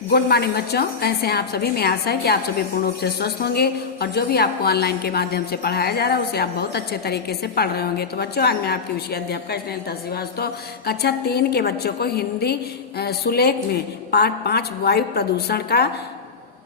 Good morning बच्चों, कैसे हैं आप सभी। मैं आशा है कि आप सभी पूर्ण रूप से स्वस्थ होंगे और जो भी आपको ऑनलाइन के माध्यम से पढ़ाया जा रहा है उसे आप बहुत अच्छे तरीके से पढ़ रहे होंगे। तो बच्चों, आज मैं आपकी विषय अध्यापिका स्नेहलता श्रीवास्तव कक्षा 3 के बच्चों को हिंदी सुलेख में पाठ 5 वायु प्रदूषण का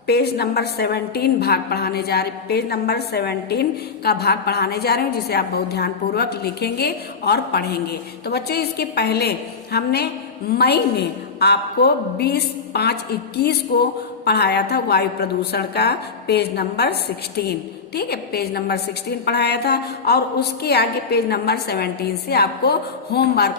पेज नंबर 17 भाग पढ़ाने जा रहे पेज नंबर 17 का भाग पढ़ाने जा रहे हूँ, जिसे आप बहुत ध्यान पूर्वक लिखेंगे और पढ़ेंगे। तो बच्चों, इसके पहले हमने मई में आपको 20/5/21 को पढ़ाया था वायु प्रदूषण का पेज नंबर 16। ठीक है, पेज नंबर 16 पढ़ाया था और उसके आगे पेज नंबर 17 से आपको होमवर्क,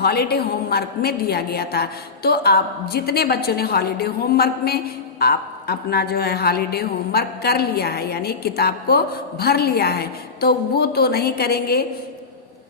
हॉलीडे होमवर्क में दिया गया था। तो आप जितने बच्चों ने हॉलीडे होमवर्क में आप अपना जो है हॉलीडे होमवर्क कर लिया है, यानी किताब को भर लिया है, तो वो तो नहीं करेंगे।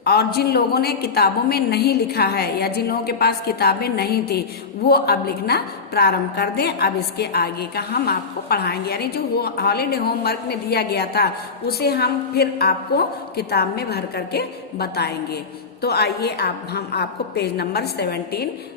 और जिन लोगों ने किताबों में नहीं लिखा है या जिन लोगों के पास किताबें नहीं थी, वो अब लिखना प्रारंभ कर दें। अब इसके आगे का हम आपको पढ़ाएंगे, यानी जो हॉलीडे होमवर्क में दिया गया था उसे हम फिर आपको किताब में भर करके बताएंगे। तो आइए हम आपको पेज नंबर 17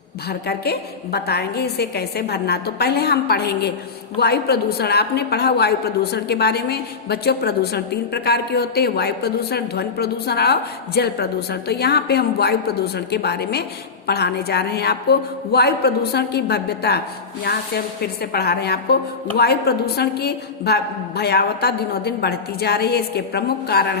भर करके बताएंगे इसे कैसे भरना। तो पहले हम पढ़ेंगे वायु प्रदूषण। आपने पढ़ा वायु प्रदूषण के बारे में बच्चों। प्रदूषण 3 प्रकार के होते हैं, वायु प्रदूषण, ध्वनि प्रदूषण और जल प्रदूषण। तो यहाँ पे हम वायु प्रदूषण के बारे में पढ़ाने जा रहे हैं आपको। वायु प्रदूषण की भव्यता, यहाँ से हम फिर से पढ़ा रहे हैं आपको। वायु प्रदूषण की भयावहता दिनों दिन बढ़ती जा रही है। इसके प्रमुख कारण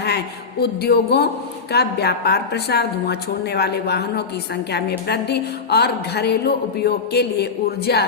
हैं उद्योगों का व्यापार प्रसार, धुआं छोड़ने वाले वाहनों की संख्या में वृद्धि और घरेलू उपयोग के लिए ऊर्जा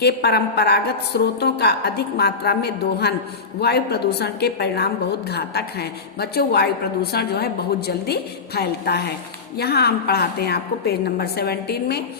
के परंपरागत स्रोतों का अधिक मात्रा में दोहन। वायु प्रदूषण के परिणाम बहुत घातक हैं। बच्चों, वायु प्रदूषण जो है बहुत जल्दी फैलता है। यहाँ हम पढ़ाते हैं आपको पेज नंबर 17 में।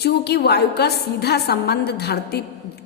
चूंकि वायु का सीधा संबंध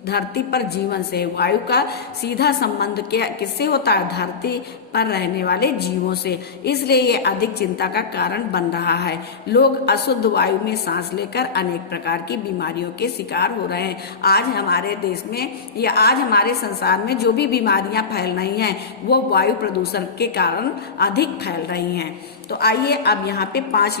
धरती पर जीवन से है। वायु का सीधा संबंध किससे होता है? धरती पर रहने वाले जीवों से। इसलिए ये अधिक चिंता का कारण बन रहा है। लोग अशुद्ध वायु में सांस लेकर अनेक प्रकार की बीमारियों के शिकार हो रहे हैं। आज हमारे देश में या आज हमारे संसार में जो भी बीमारियां फैल रही हैं वो वायु प्रदूषण के कारण अधिक फैल रही हैं। तो आइए, अब यहाँ पे 5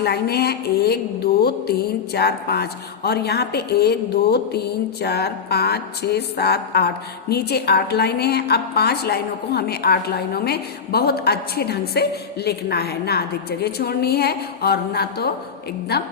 लाइनें हैं, 1 2 3 4 5, और यहाँ पे 1 2 3 4 5 6 7 8, नीचे 8 लाइनें हैं। अब 5 लाइनों को हमें 8 लाइनों में बहुत अच्छे ढंग से लिखना है, ना अधिक जगह छोड़नी है और ना तो एकदम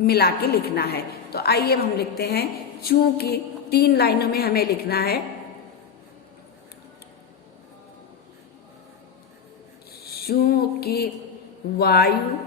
मिला के लिखना है। तो आइए हम लिखते हैं। चूंकि 3 लाइनों में हमें लिखना है। चूंकि वायु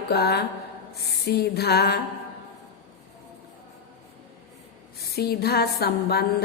का सीधा संबंध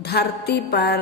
धरती पर,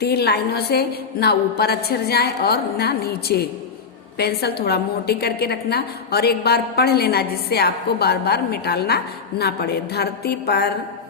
3 लाइनों से ना ऊपर अक्षर जाए और ना नीचे। पेंसिल थोड़ा मोटी करके रखना और एक बार पढ़ लेना, जिससे आपको बार बार मिटाना ना पड़े। धरती पर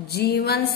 जीवन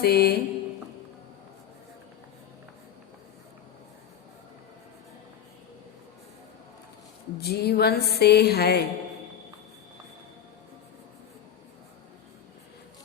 से है।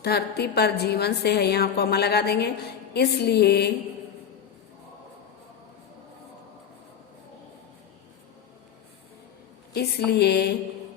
धरती पर जीवन से है, यहाँ कॉमा लगा देंगे। इसलिए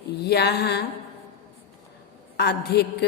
यह अधिक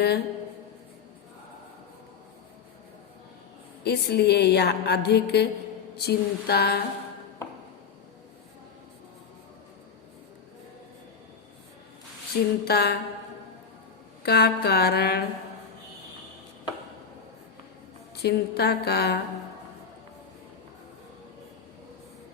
चिंता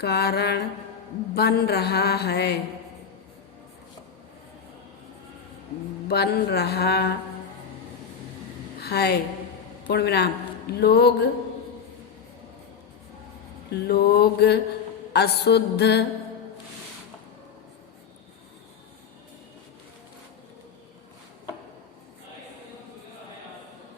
कारण बन रहा है। पूर्ण विराम। लोग अशुद्ध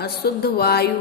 अशुद्ध वायु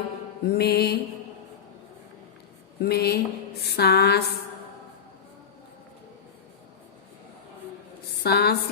में सांस सांस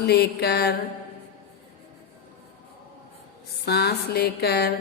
लेकर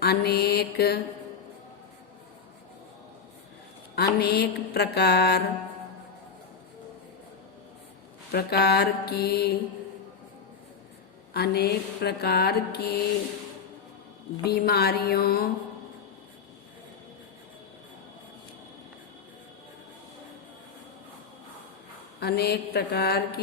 अनेक प्रकार की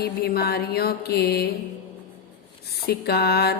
बीमारियों के शिकार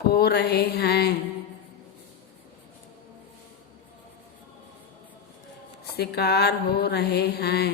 हो रहे हैं।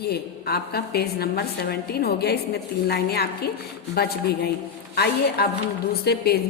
ये आपका पेज नंबर 17 हो गया। इसमें 3 लाइनें आपकी बच भी गई। आइए अब हम दूसरे पेज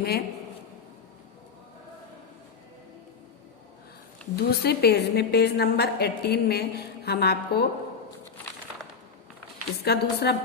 में पेज नंबर 18 में हम आपको इसका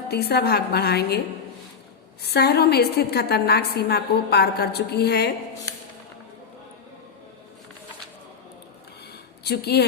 तीसरा भाग बढ़ाएंगे। शहरों में स्थित खतरनाक सीमा को पार कर चुकी है।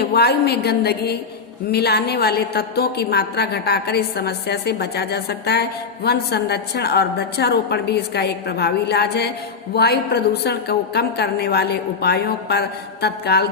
वायु में गंदगी मिलाने वाले तत्वों की मात्रा घटाकर इस समस्या से बचा जा सकता है। वन संरक्षण और वृक्षारोपण भी इसका एक प्रभावी इलाज है। वायु प्रदूषण को कम करने वाले उपायों पर तत्काल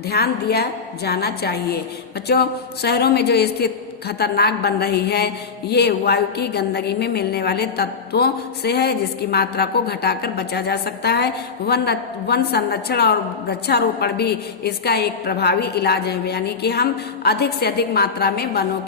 ध्यान दिया जाना चाहिए। बच्चों, शहरों में जो स्थित खतरनाक बन रही है, ये वायु की गंदगी में मिलने वाले तत्वों से है, जिसकी मात्रा को घटाकर बचा जा सकता है। वन संरक्षण और वृक्षारोपण भी इसका एक प्रभावी इलाज है। यानी कि हम अधिक से अधिक मात्रा में वनों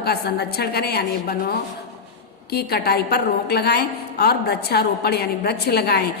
का संरक्षण करें, यानी वनों की कटाई पर रोक लगाएं और वृक्षारोपण यानी वृक्ष लगाएं।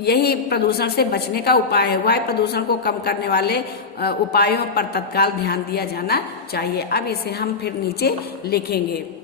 यही प्रदूषण से बचने का उपाय है। वायु प्रदूषण को कम करने वाले उपायों पर तत्काल ध्यान दिया जाना चाहिए। अब इसे हम फिर नीचे लिखेंगे।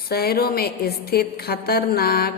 शहरों में स्थित खतरनाक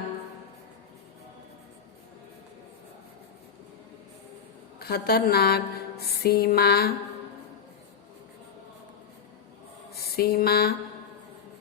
सीमा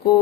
को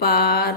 पार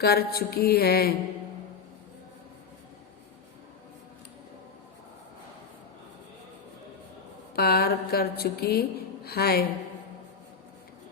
कर चुकी है।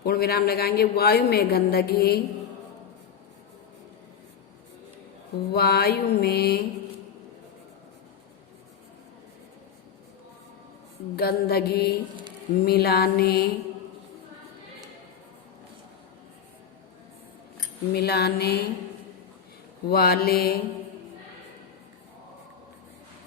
पूर्ण विराम लगाएंगे। वायु में गंदगी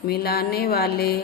मिलाने वाले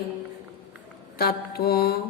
तत्वों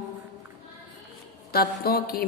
की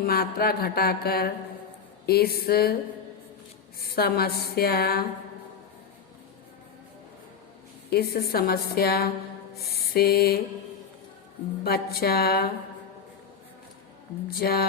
मात्रा घटाकर इस समस्या से बचा जा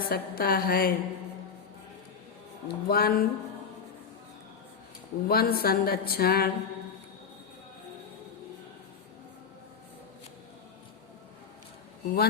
सकता है। वन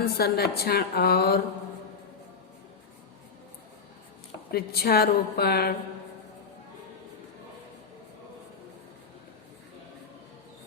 संरक्षण और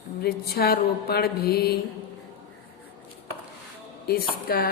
वृक्षारोपण भी इसका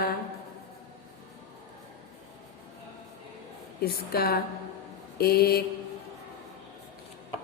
एक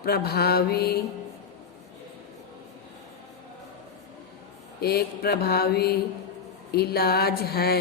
प्रभावी इलाज है।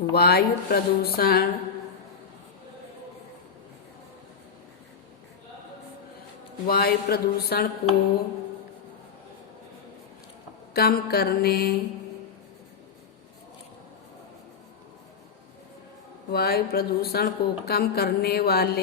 वायु प्रदूषण को कम करने वाले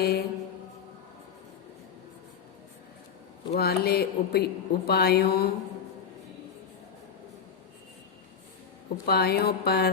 उपायों पर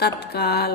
तत्काल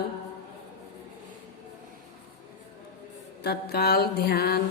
ध्यान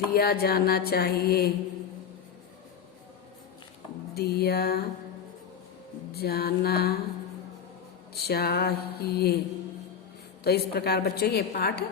दिया जाना चाहिए। तो इस प्रकार बच्चों ये पाठ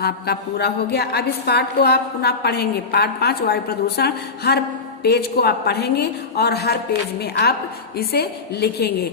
आपका पूरा हो गया। अब इस पाठ को आप पुनः पढ़ेंगे। पाठ 5 वायु प्रदूषण, हर पेज को आप पढ़ेंगे और हर पेज में आप इसे लिखेंगे।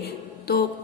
तो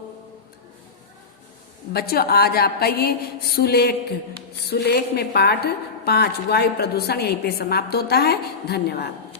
बच्चों आज आपका ये सुलेख में पाठ 5 वायु प्रदूषण यहीं पे समाप्त होता है। धन्यवाद।